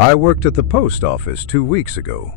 I worked at the post office 2 weeks ago.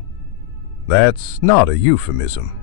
That's not a euphemism,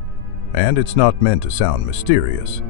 and it's not meant to sound mysterious.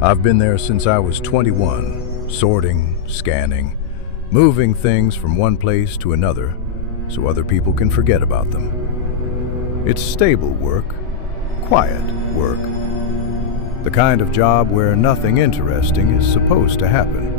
I've been there since I was 21, sorting, scanning, moving things from one place to another so other people can forget about them. It's stable work, quiet work. The kind of job where nothing interesting is supposed to happen.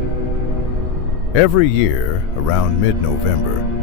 Every year, around mid-November,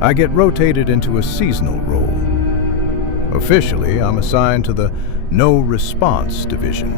I get rotated into a seasonal role. Officially, I'm assigned to the No Response Division.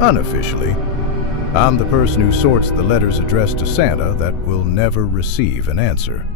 Unofficially, I'm the person who sorts the letters addressed to Santa that will never receive an answer.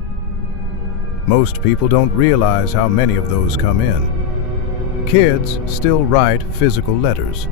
Most people don't realize how many of those come in. Kids still write physical letters.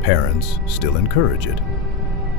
Parents still encourage it.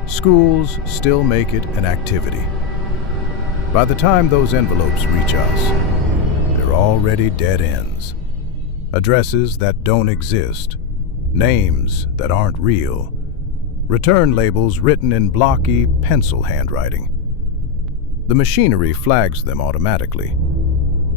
Schools still make it an activity. By the time those envelopes reach us, they're already dead ends. Addresses that don't exist, names that aren't real, return labels written in blocky pencil handwriting. The machinery flags them automatically.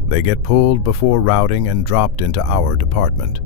They get pulled before routing and dropped into our department.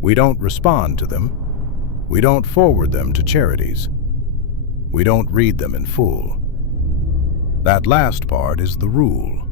We don't respond to them. We don't forward them to charities. We don't read them in full. That last part is the rule.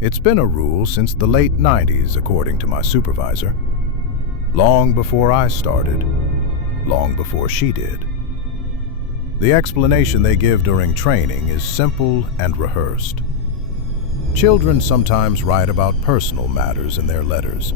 It's been a rule since the late 90s, according to my supervisor. Long before I started, long before she did. The explanation they give during training is simple and rehearsed. Children sometimes write about personal matters in their letters,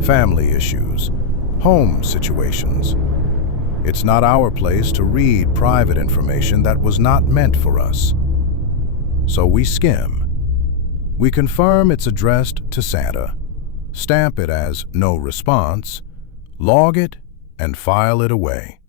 family issues, home situations. It's not our place to read private information that was not meant for us. So we skim. We confirm it's addressed to Santa, stamp it as no response, log it, and file it away.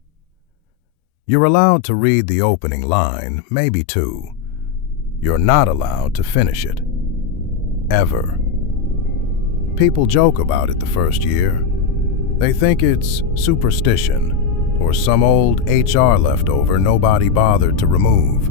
You're allowed to read the opening line, maybe two. You're not allowed to finish it. Ever. People joke about it the first year. They think it's superstition or some old HR leftover nobody bothered to remove.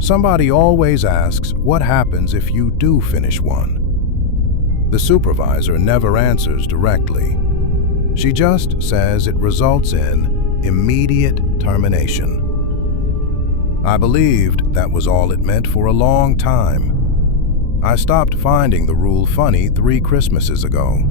Somebody always asks what happens if you do finish one. The supervisor never answers directly. She just says it results in immediate termination. I believed that was all it meant for a long time. I stopped finding the rule funny 3 Christmases ago.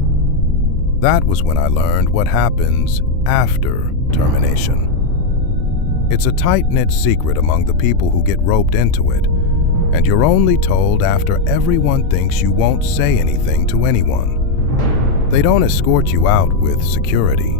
That was when I learned what happens after termination. It's a tight-knit secret among the people who get roped into it, and you're only told after everyone thinks you won't say anything to anyone. They don't escort you out with security.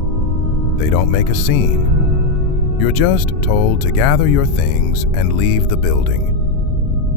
They don't make a scene. You're just told to gather your things and leave the building.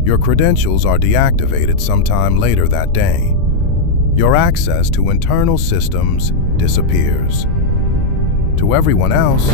Your credentials are deactivated sometime later that day. Your access to internal systems disappears. To everyone else,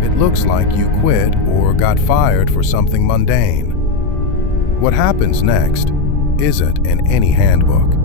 it looks like you quit or got fired for something mundane. What happens next isn't in any handbook.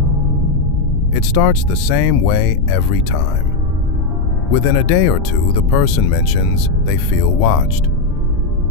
It starts the same way every time. Within a day or two, the person mentions they feel watched.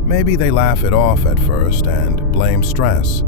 Maybe they laugh it off at first and blame stress.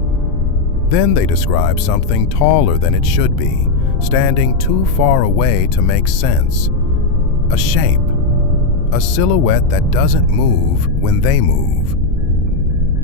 Then they describe something taller than it should be, standing too far away to make sense. A shape. A silhouette that doesn't move when they move.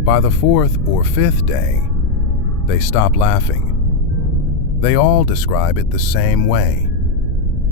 By the 4th or 5th day, they stop laughing. They all describe it the same way.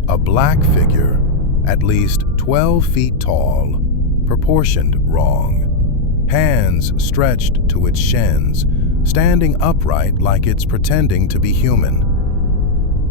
A black figure, at least 12 feet tall, proportioned wrong. Hands stretched to its shins, standing upright like it's pretending to be human.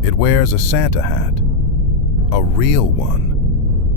It wears a Santa hat. A real one.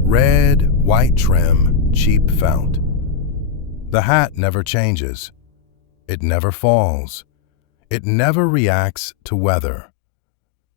Red, white trim, cheap felt. The hat never changes. It never falls. It never reacts to weather.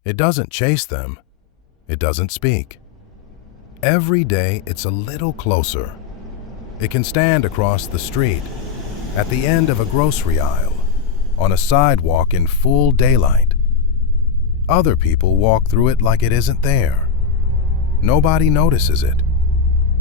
It doesn't chase them. It doesn't speak. Every day it's a little closer. It can stand across the street, at the end of a grocery aisle, on a sidewalk in full daylight. Other people walk through it like it isn't there. Nobody notices it.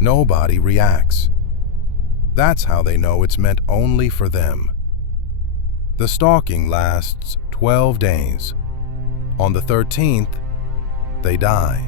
Nobody reacts. That's how they know it's meant only for them. The stalking lasts 12 days. On the 13th, they die.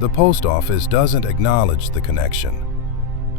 The post office doesn't acknowledge the connection.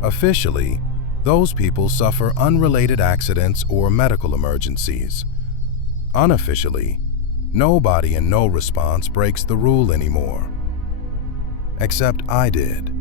Officially, those people suffer unrelated accidents or medical emergencies. Unofficially, nobody in no response breaks the rule anymore. Except I did.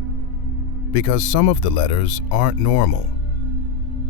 Because some of the letters aren't normal.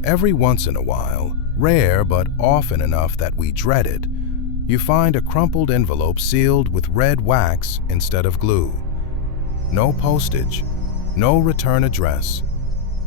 Every once in a while, rare but often enough that we dread it, you find a crumpled envelope sealed with red wax instead of glue. No postage, no return address,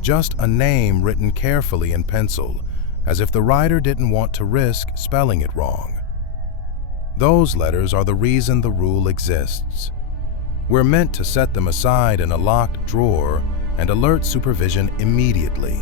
just a name written carefully in pencil, as if the writer didn't want to risk spelling it wrong. Those letters are the reason the rule exists. We're meant to set them aside in a locked drawer and alert supervision immediately.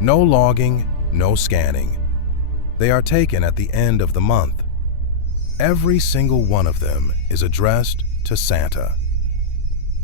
No logging, no scanning. They are taken at the end of the month. Every single one of them is addressed to Santa.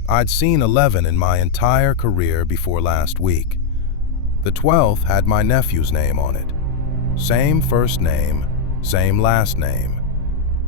I'd seen 11 in my entire career before last week. The 12th had my nephew's name on it. Same first name, same last name.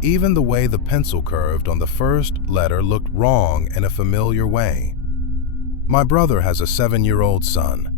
Even the way the pencil curved on the first letter looked wrong in a familiar way. My brother has a 7-year-old son.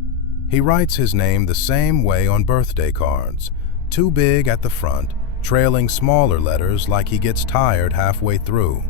He writes his name the same way on birthday cards, too big at the front, trailing smaller letters like he gets tired halfway through.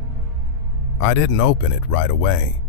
I didn't open it right away.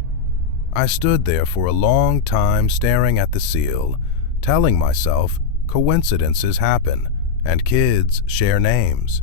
I stood there for a long time staring at the seal, telling myself coincidences happen and kids share names.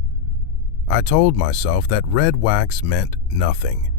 I told myself that red wax meant nothing,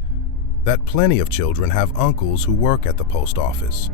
that plenty of children have uncles who work at the post office.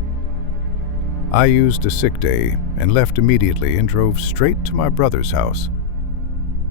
I used a sick day and left immediately and drove straight to my brother's house.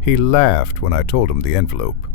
He laughed when I told him the envelope,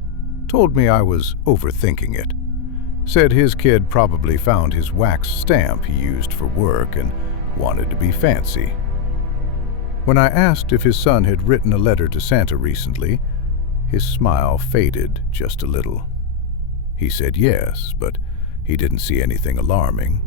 told me I was overthinking it, said his kid probably found his wax stamp he used for work and wanted to be fancy. When I asked if his son had written a letter to Santa recently, his smile faded just a little. He said yes, but he didn't see anything alarming,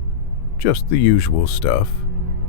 just the usual stuff,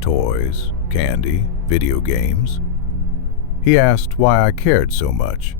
toys, candy, video games. He asked why I cared so much.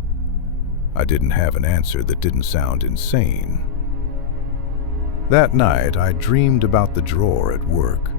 I didn't have an answer that didn't sound insane. That night, I dreamed about the drawer at work.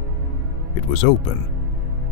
It was open,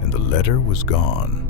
and the letter was gone.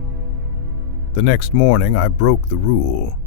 The next morning, I broke the rule.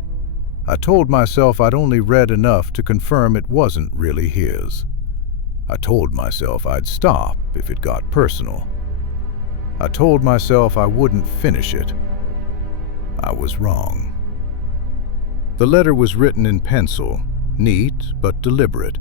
I told myself I'd only read enough to confirm it wasn't really his. I told myself I'd stop if it got personal. I told myself I wouldn't finish it. I was wrong. The letter was written in pencil, neat but deliberate.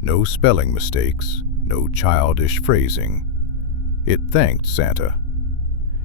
No spelling mistakes, no childish phrasing. It thanked Santa.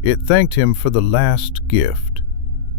It thanked him for the last gift,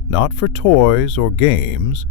not for toys or games,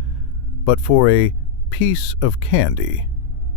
but for a piece of candy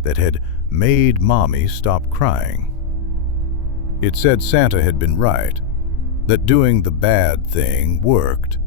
that had made Mommy stop crying. It said Santa had been right, that doing the bad thing worked,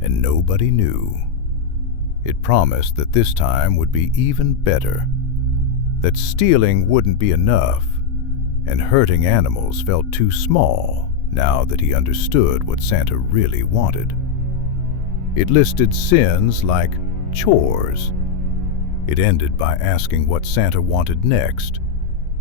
and nobody knew. It promised that this time would be even better, that stealing wouldn't be enough, and hurting animals felt too small now that he understood what Santa really wanted. It listed sins like chores. It ended by asking what Santa wanted next,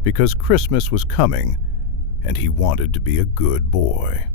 because Christmas was coming and he wanted to be a good boy.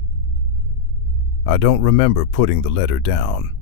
I don't remember putting the letter down.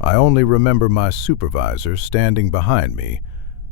I only remember my supervisor standing behind me,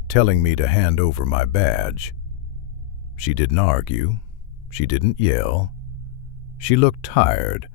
telling me to hand over my badge. She didn't argue. She didn't yell. She looked tired,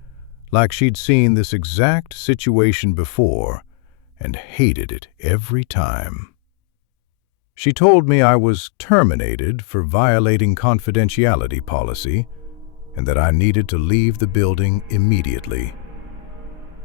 like she'd seen this exact situation before and hated it every time. She told me I was terminated for violating confidentiality policy and that I needed to leave the building immediately.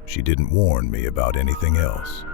She didn't warn me about anything else.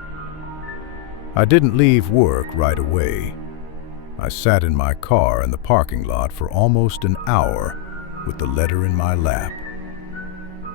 I didn't leave work right away. I sat in my car in the parking lot for almost an hour with the letter in my lap.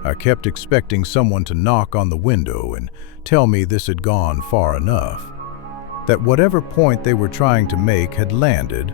I kept expecting someone to knock on the window and tell me this had gone far enough, that whatever point they were trying to make had landed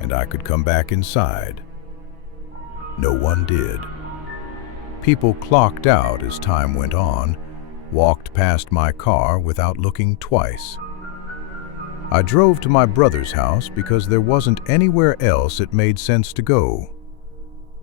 and I could come back inside. No one did. People clocked out as time went on, walked past my car without looking twice. I drove to my brother's house because there wasn't anywhere else it made sense to go.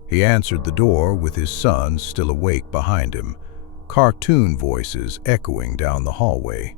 He answered the door with his son still awake behind him, cartoon voices echoing down the hallway.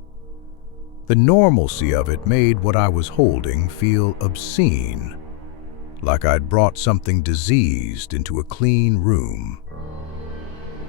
The normalcy of it made what I was holding feel obscene, like I'd brought something diseased into a clean room.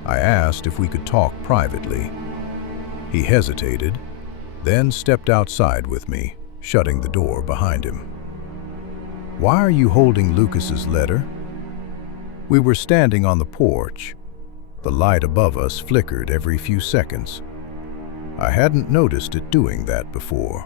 I asked if we could talk privately. He hesitated, then stepped outside with me, shutting the door behind him. "Why are you holding Lucas's letter?" We were standing on the porch. The light above us flickered every few seconds. I hadn't noticed it doing that before.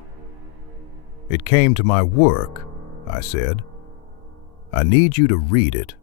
"It came to my work," I said. "I need you to read it."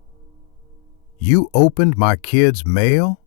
"You opened my kid's mail?"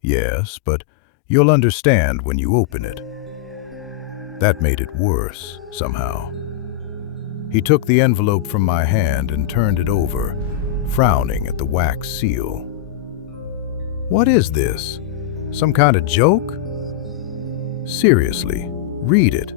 "Yes, but you'll understand when you open it." That made it worse, somehow. He took the envelope from my hand and turned it over, frowning at the wax seal. "What is this? Some kind of joke?" "Seriously, read it."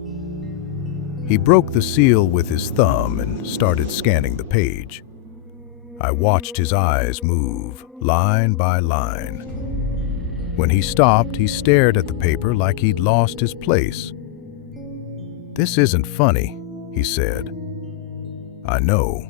He broke the seal with his thumb and started scanning the page. I watched his eyes move, line by line. When he stopped, he stared at the paper like he'd lost his place. "This isn't funny," he said. "I know."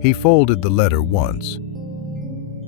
He folded the letter once.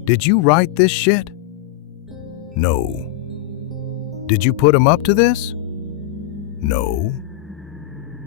"Did you write this shit?" "No." "Did you put him up to this?" "No."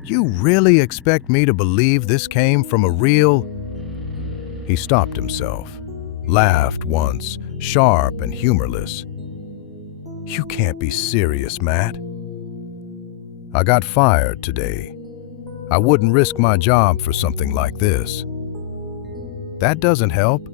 "You really expect me to believe this came from a real—" He stopped himself, laughed once, sharp and humorless. "You can't be serious, Matt." "I got fired today. I wouldn't risk my job for something like this." "That doesn't help."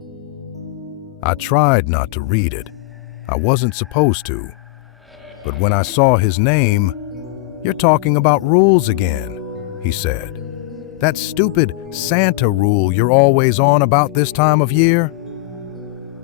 I tried not to read it. I wasn't supposed to. But when I saw his name, "You're talking about rules again," he said. "That stupid Santa rule you're always on about this time of year?"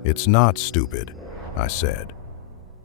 "It's not stupid," I said.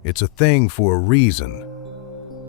"It's a thing for a reason."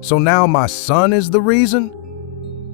"So now my son is the reason?"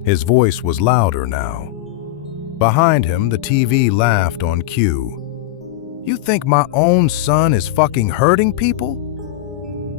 His voice was louder now. Behind him, the TV laughed on cue. "You think my own son is fucking hurting people?"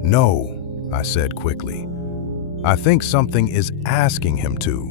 "No," I said quickly. "I think something is asking him to."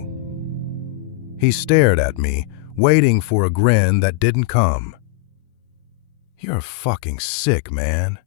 He stared at me, waiting for a grin that didn't come. "You're fucking sick, man,"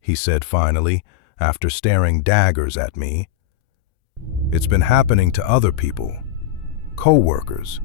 he said finally, after staring daggers at me. "It's been happening to other people, co-workers.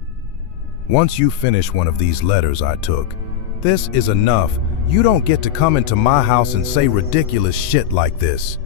Once you finish one of these letters I took, this is enough. You don't get to come into my house and say ridiculous shit like this.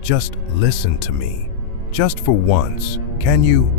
Just listen to me, just for once, can you?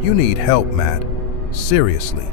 You need help, Matt. Seriously.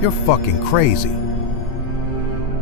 You're fucking crazy."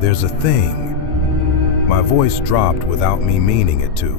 "There's a thing." My voice dropped without me meaning it to.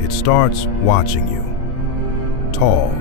"It starts watching you. Tall,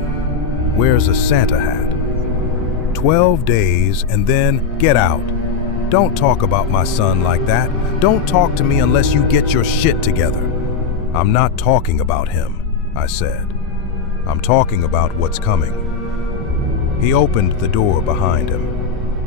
wears a Santa hat. 12 days and then get out. Don't talk about my son like that. Don't talk to me unless you get your shit together." "I'm not talking about him," I said. "I'm talking about what's coming." He opened the door behind him.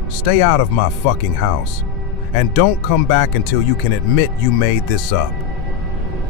"Stay out of my fucking house. And don't come back until you can admit you made this up."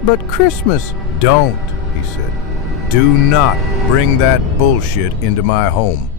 "But Christmas—" "Don't," he said. "Do not bring that bullshit into my home."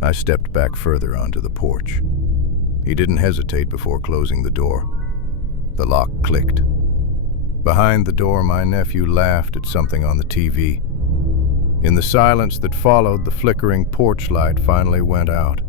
I stepped back further onto the porch. He didn't hesitate before closing the door. The lock clicked. Behind the door, my nephew laughed at something on the TV. In the silence that followed, the flickering porch light finally went out.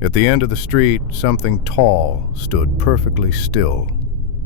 At the end of the street, something tall stood perfectly still,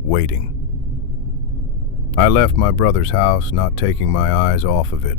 waiting. I left my brother's house, not taking my eyes off of it.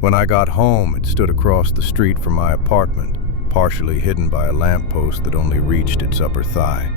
When I got home, it stood across the street from my apartment, partially hidden by a lamppost that only reached its upper thigh.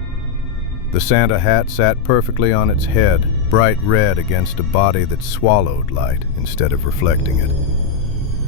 The Santa hat sat perfectly on its head, bright red against a body that swallowed light instead of reflecting it.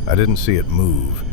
I didn't see it move.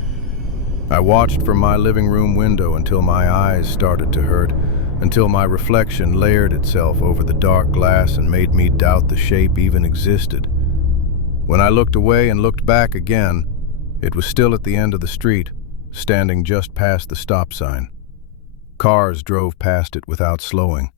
I watched from my living room window until my eyes started to hurt, until my reflection layered itself over the dark glass and made me doubt the shape even existed. When I looked away and looked back again, it was still at the end of the street, standing just past the stop sign. Cars drove past it without slowing.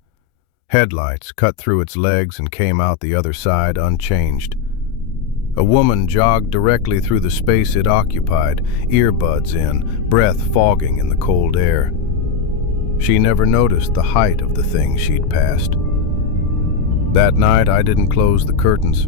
Headlights cut through its legs and came out the other side unchanged. A woman jogged directly through the space it occupied, earbuds in, breath fogging in the cold air. She never noticed the height of the thing she'd passed. That night, I didn't close the curtains.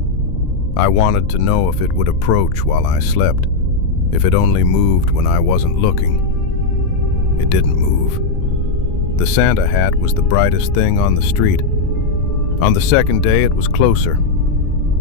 I wanted to know if it would approach while I slept, if it only moved when I wasn't looking. It didn't move. The Santa hat was the brightest thing on the street. On the second day, it was closer.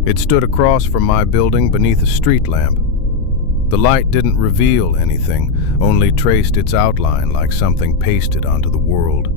It stood across from my building beneath a street lamp. The light didn't reveal anything, only traced its outline like something pasted onto the world.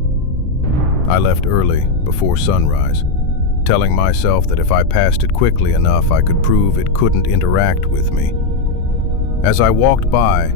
I left early, before sunrise, telling myself that if I passed it quickly enough, I could prove it couldn't interact with me. As I walked by,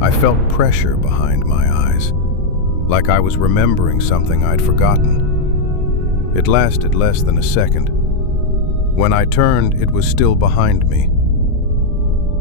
I felt pressure behind my eyes, like I was remembering something I'd forgotten. It lasted less than a second. When I turned, it was still behind me.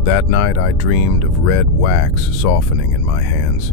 That night, I dreamed of red wax softening in my hands.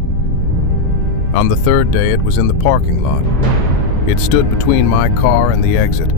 On the third day, it was in the parking lot. It stood between my car and the exit.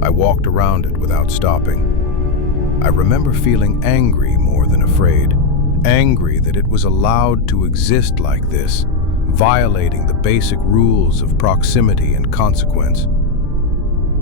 I walked around it without stopping. I remember feeling angry more than afraid. Angry that it was allowed to exist like this, violating the basic rules of proximity and consequence.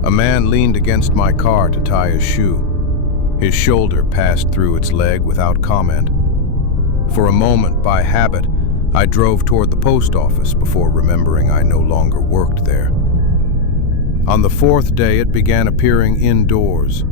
A man leaned against my car to tie his shoe. His shoulder passed through its leg without comment. For a moment, by habit, I drove toward the post office before remembering I no longer worked there. On the fourth day, it began appearing indoors.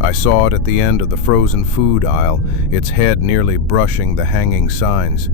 I saw it at the end of the frozen food aisle, its head nearly brushing the hanging signs.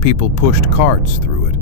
People pushed carts through it.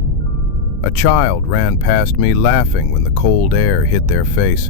A child ran past me laughing when the cold air hit their face.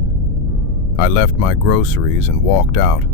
I left my groceries and walked out.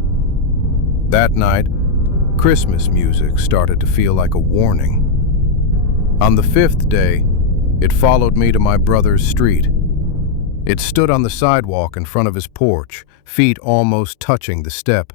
That night, Christmas music started to feel like a warning. On the fifth day, it followed me to my brother's street. It stood on the sidewalk in front of his porch, feet almost touching the step.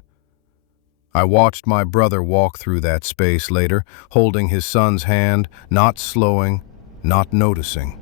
I watched my brother walk through that space later, holding his son's hand, not slowing, not noticing.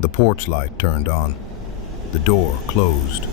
The porch light turned on. The door closed.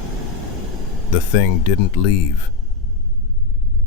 The thing didn't leave.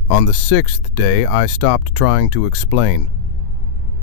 On the sixth day, I stopped trying to explain.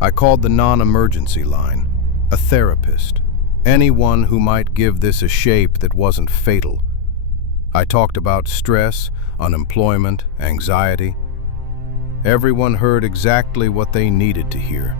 I called the non-emergency line, a therapist, anyone who might give this a shape that wasn't fatal. I talked about stress, unemployment, anxiety. Everyone heard exactly what they needed to hear.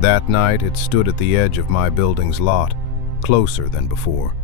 That night, it stood at the edge of my building's lot, closer than before.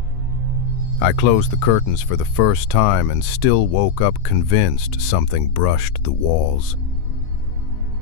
I closed the curtains for the first time and still woke up convinced something brushed the walls.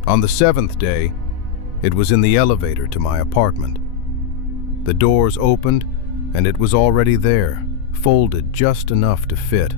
On the seventh day, it was in the elevator to my apartment. The doors opened, and it was already there, folded just enough to fit.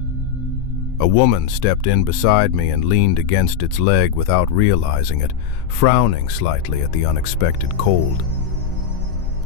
A woman stepped in beside me and leaned against its leg without realizing it, frowning slightly at the unexpected cold.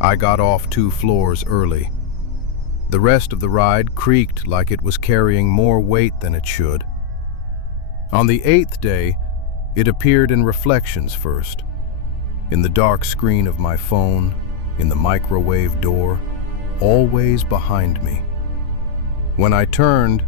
I got off 2 floors early. The rest of the ride creaked like it was carrying more weight than it should. On the 8th day, it appeared in reflections first, in the dark screen of my phone, in the microwave door, always behind me. When I turned,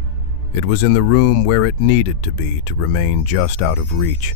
it was in the room where it needed to be to remain just out of reach.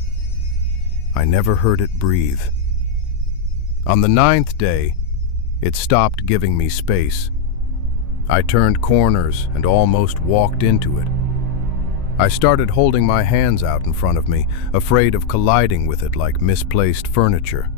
I never heard it breathe. On the 9th day, it stopped giving me space. I turned corners and almost walked into it. I started holding my hands out in front of me, afraid of colliding with it like misplaced furniture.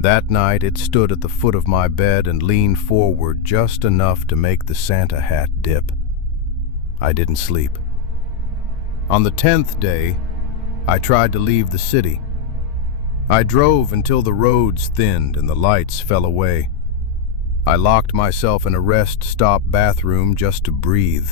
That night, it stood at the foot of my bed and leaned forward just enough to make the Santa hat dip. I didn't sleep. On the 10th day, I tried to leave the city. I drove until the roads thinned and the lights fell away. I locked myself in a rest stop bathroom just to breathe.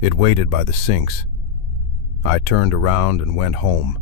It waited by the sinks. I turned around and went home.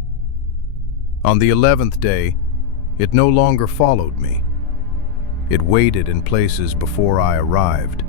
On the 11th day, it no longer followed me. It waited in places before I arrived,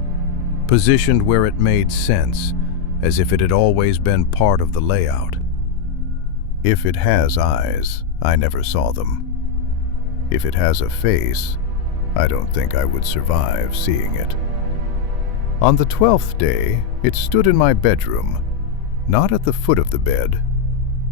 positioned where it made sense, as if it had always been part of the layout. If it has eyes, I never saw them. If it has a face, I don't think I would survive seeing it. On the 12th day, it stood in my bedroom, not at the foot of the bed,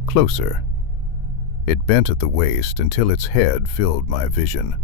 closer. It bent at the waist until its head filled my vision.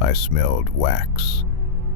I smelled wax.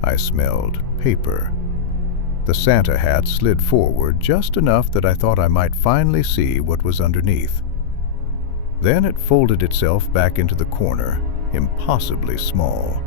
I smelled paper. The Santa hat slid forward just enough that I thought I might finally see what was underneath. Then it folded itself back into the corner, impossibly small,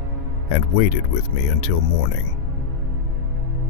and waited with me until morning.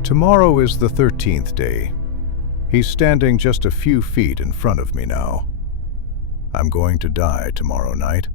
Tomorrow is the 13th day. He's standing just a few feet in front of me now. I'm going to die tomorrow night.